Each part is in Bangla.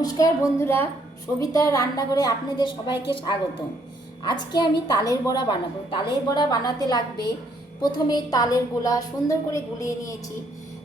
নমস্কার বন্ধুরা, সবিতার রান্নাঘরে আপনাদের সবাইকে স্বাগতম। আজকে আমি তালের বড়া বানাবো। তালের বড়া বানাতে লাগবে, প্রথমে তালের গোলা সুন্দর করে গুলিয়ে নিয়েছি,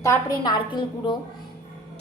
তারপরে নারকেল গুঁড়ো,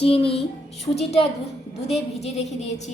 চিনি, সুজিটা দুধে ভিজে রেখে দিয়েছি,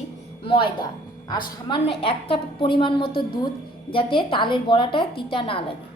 ময়দা আর সামান্য 1 কাপ পরিমাণ মতো দুধ, যাতে তালের বড়াটা তিতা না লাগে।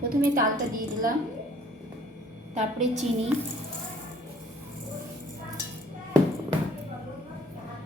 প্রথমে তালটা দিয়ে দিলাম, তারপরে চিনি,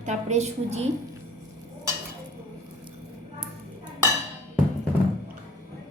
তারপরে সুজি,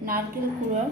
নারকেল কুড়ো,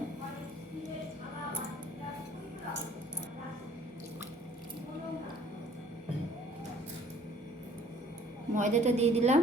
ময়দাটা দিয়ে দিলাম।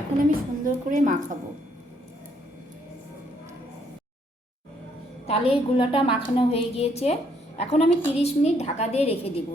এখন আমি সুন্দর করে মাখাবো। তালের গোলাটা মাখানো হয়ে গিয়েছে, এখন আমি 30 মিনিট ঢাকা দিয়ে রেখে দিব।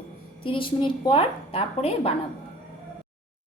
30 মিনিট পর তারপরে বানাবো।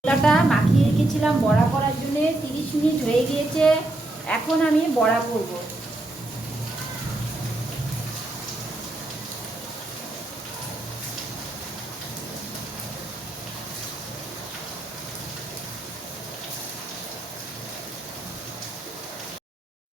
গোলাটা মাখিয়ে রেখেছিলাম বড়া করার জন্য, 30 মিনিট হয়ে গিয়েছে। এখন আমি বড়া করব।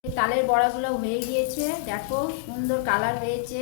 তালের বড়াগুলো হয়ে গিয়েছে, দেখো সুন্দর কালার হয়েছে।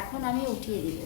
এখন আমি উঠিয়ে দিব।